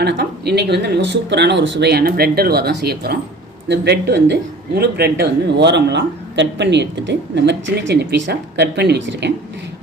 வணக்கம். இன்றைக்கி வந்து நம்ம சூப்பரான ஒரு சுவையான பிரெட் அல்வா தான் செய்ய போகிறோம். இந்த பிரெட் வந்து முழு பிரெட்டை வந்து ஓரம்லாம் கட் பண்ணி எடுத்துகிட்டு இந்த மாதிரி சின்ன சின்ன பீஸாக கட் பண்ணி வச்சுருக்கேன்.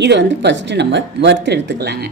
இதை வந்து ஃபஸ்ட்டு நம்ம வறுத்து எடுத்துக்கலாங்க.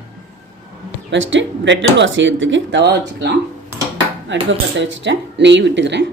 ஃபஸ்ட்டு பிரெட் அல்வா செய்கிறதுக்கு தவா வச்சுக்கலாம். அடுப்பை பற்ற வச்சுட்டேன். நெய் விட்டுக்கிறேன்.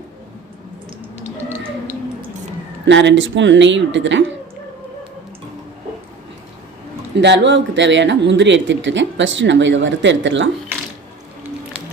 நான் 2 ஸ்பூன் நெய் விட்டுக்கிறேன். இந்த அல்வாவுக்கு தேவையான முந்திரி எடுத்துகிட்ருக்கேன். ஃபஸ்ட்டு நம்ம இதை வறுத்து எடுத்துடலாம்.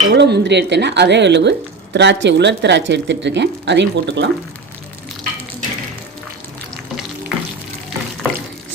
எவ்வளோ முந்திரி எடுத்தேன்னா அதே அளவு திராட்சை, உலர் திராட்சை எடுத்துகிட்ருக்கேன். அதையும் போட்டுக்கலாம்.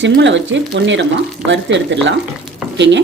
சிம்மில் வச்சு பொன்னிறமாக வறுத்து எடுத்துடலாம். ஓகேங்க,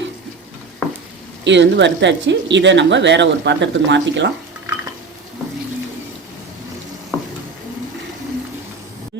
இது வந்து வறுத்தாச்சு. இதை நம்ம வேறு ஒரு பாத்திரத்துக்கு மாற்றிக்கலாம்.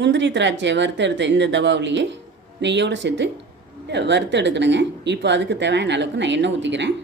முந்திரி திராட்சையை வறுத்து எடுத்த இந்த தவாவிலேயே நெய்யோடு சேர்த்து வறுத்து எடுக்கணுங்க. இப்போ அதுக்கு தேவையான அளவுக்கு நான் எண்ணெய் ஊற்றிக்கிறேன்.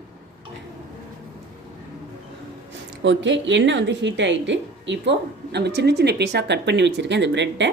ஓகே, எண்ணெய் வந்து ஹீட் ஆகிட்டு இப்போது நம்ம சின்ன சின்ன பீஸாக கட் பண்ணி வச்சுருக்கேன் இந்த ப்ரெட்டை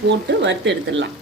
போட்டு வறுத்து எடுத்துடலாம்.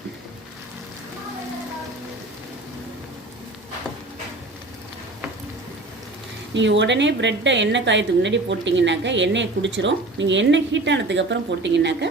நீங்கள் உடனே ப்ரெட்டை எண்ணெய் காயத்துக்கு முன்னாடி போட்டிங்கனாக்கா எண்ணெயை குடிச்சிரும். நீங்கள் எண்ணெய் ஹீட் ஆனதுக்கப்புறம் போட்டிங்கனாக்கா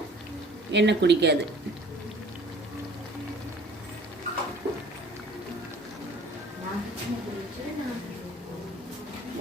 எண்ணெய் குடிக்காது.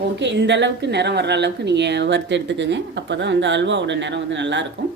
ஓகே, இந்த அளவுக்கு நிறம் வர்ற அளவுக்கு நீங்கள் வறுத்து எடுத்துக்கோங்க. அப்போ தான் வந்து அல்வாவோட நிறம் வந்து நல்லாயிருக்கும்.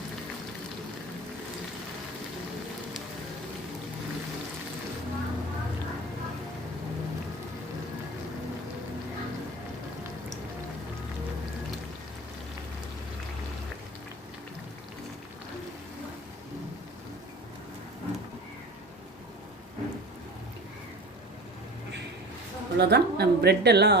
அவ்வளோதான், நம்ம ப்ரெட்டெல்லாம்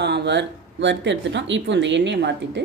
வறுத்து எடுத்துட்டோம். இப்போ இந்த எண்ணெயை மாற்றிட்டு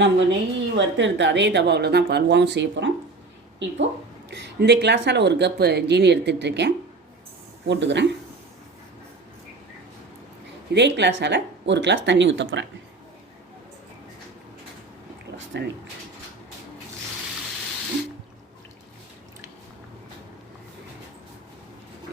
நம்ம நெய் வறுத்து எடுத்த அதே தவாவில் தான் அல்வாவும் செய்ய போகிறோம். இப்போது இந்த கிளாஸால் 1 கப்பு ஜீனி எடுத்துகிட்ருக்கேன், போட்டுக்கிறேன். இதே கிளாஸால் 1 கிளாஸ் தண்ணி ஊற்ற போகிறேன். கிளாஸ் தண்ணி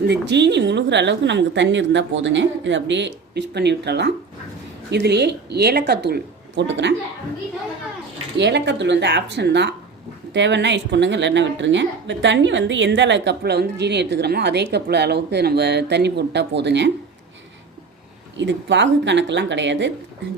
இந்த ஜீனி முழுகிற அளவுக்கு நமக்கு தண்ணி இருந்தால் போதுங்க. இதை அப்படியே மிக்ஸ் பண்ணி விட்டுறலாம். இதுலேயே ஏலக்காய் தூள் போட்டுக்கிறேன். ஏலக்காய் தூள் வந்து ஆப்ஷன் தான், தேவைன்னா யூஸ் பண்ணுங்க, இல்லைன்னா விட்டுருங்க. இப்போ தண்ணி வந்து எந்த அளவு கப்பில் வந்து ஜீனி எடுத்துக்கிறோமோ அதே கப்பில் அளவுக்கு நம்ம தண்ணி போட்டால் போதுங்க. இதுக்கு பாகு கணக்கெல்லாம் கிடையாது,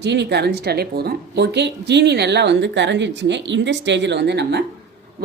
ஜீனி கரைஞ்சிட்டாலே போதும். ஓகே, ஜீனி நல்லா வந்து கரைஞ்சிடுச்சுங்க. இந்த ஸ்டேஜில் வந்து நம்ம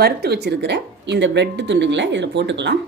வறுத்து வச்சுருக்கிற இந்த ப்ரெட்டு துண்டுங்களை இதில் போட்டுக்கலாம்.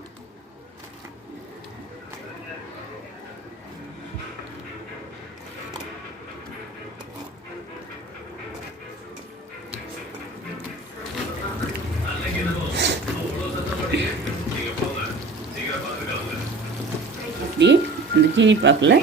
அப்படி அந்த ஜீனி பாக்கில்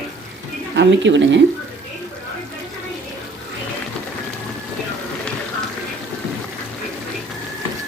அமுக்கி விடுங்க.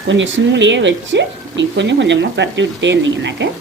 கொஞ்சம் சிம்மிலேயே வச்சு நீங்கள் கொஞ்சம் கொஞ்சமாக பரட்டி விட்டுட்டே இருந்தீங்கன்னாக்க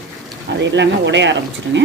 அது எல்லாமே உடைய ஆரம்பிச்சிடுங்க.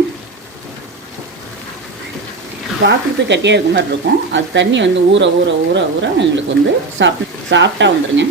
பார்க்குறதுக்கு கட்டியாக இருக்க மாதிரி இருக்கும். அது தண்ணி வந்து ஊற ஊற ஊற ஊற உங்களுக்கு வந்து சாஃப்டாக வந்துடுங்க.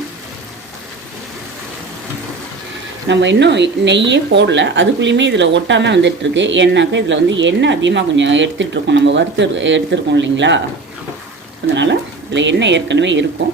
நம்ம இன்னும் நெய்யே போடல, அதுக்குள்ளேயுமே இதில் ஒட்டாமல் வந்துட்டுருக்கு. ஏன்னாக்கா இதில் வந்து எண்ணெய் அதிகமாக கொஞ்சம் எடுத்துகிட்ருக்கோம், நம்ம வறுத்து எடுத்துருக்கோம் இல்லைங்களா, அதனால் இதில் எண்ணெய் ஏற்கனவே இருக்கும்.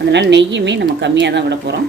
அதனால் நெய்யுமே நம்ம கம்மியாக தான் விட போகிறோம்.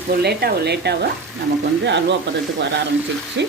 இப்போ லேட்டாக நமக்கு வந்து அல்வா பதத்துக்கு வர ஆரம்பிச்சிருச்சு.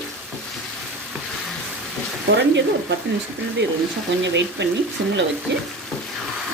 குறைஞ்சது ஒரு 10 நிமிஷத்துலேருந்து 20 நிமிஷம் கொஞ்சம் வெயிட் பண்ணி சிம்மில் வச்சு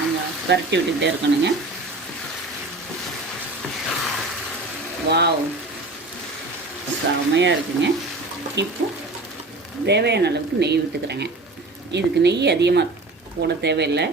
நம்ம பரட்டி விட்டுக்கிட்டே இருக்கணுங்க. வாவ், செமையாக இருக்குங்க. இப்போ தேவையான அளவுக்கு நெய் விட்டுக்கிறேங்க. இதுக்கு நெய் அதிகமாக போட தேவையில்லை,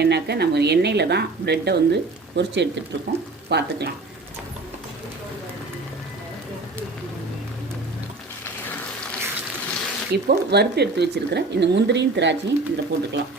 ஏன்னாக்கா நம்ம எண்ணெயில் தான் ப்ரெட்டை வந்து பொரிச்சு எடுத்துகிட்ருக்கோம். பார்த்துக்கலாம். இப்போது வறுத்து எடுத்து வச்சுருக்கிற இந்த முந்திரியும் திராட்சையும் இதில் போட்டுக்கலாம்.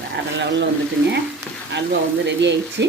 வேறு லெவலில் வந்துட்டுங்க. அல்வா வந்து ரெடி ஆயிடுச்சு.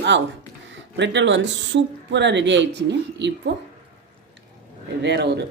பிரெட் அல்வா வந்து சூப்பராக ரெடி ஆயிடுச்சுங்க. இப்போது வேறு ஒரு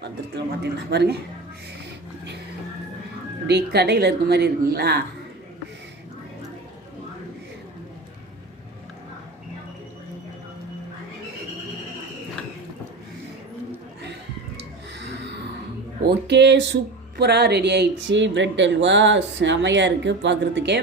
பாத்திரத்தில் பார்த்தீங்களா பாருங்கள், இப்படி கடையில் இருக்க மாதிரி இருக்குங்களா? ஓகே, சூப்பராக ரெடி ஆயிடுச்சு. பிரெட் அல்வா செமையாக இருக்குது பார்க்குறதுக்கே.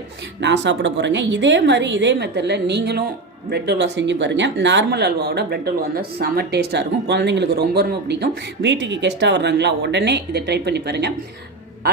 நான் சாப்பிட போகிறேங்க. இதே மாதிரி இதே மெத்தடில் நீங்களும் பிரெட் அல்வா செஞ்சு பாருங்கள். நார்மல் அல்வாவோட பிரெட் அல்வா வந்து செம டேஸ்ட்டாக இருக்கும். குழந்தைங்களுக்கு ரொம்ப ரொம்ப பிடிக்கும். வீட்டுக்கு கெஸ்ட்டாக வர்றாங்களா, உடனே இதை ட்ரை பண்ணி பாருங்கள்.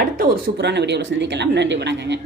அடுத்த ஒரு சூப்பரான வீடியோவில் சந்திக்கலாம். நன்றி, வணக்கங்க.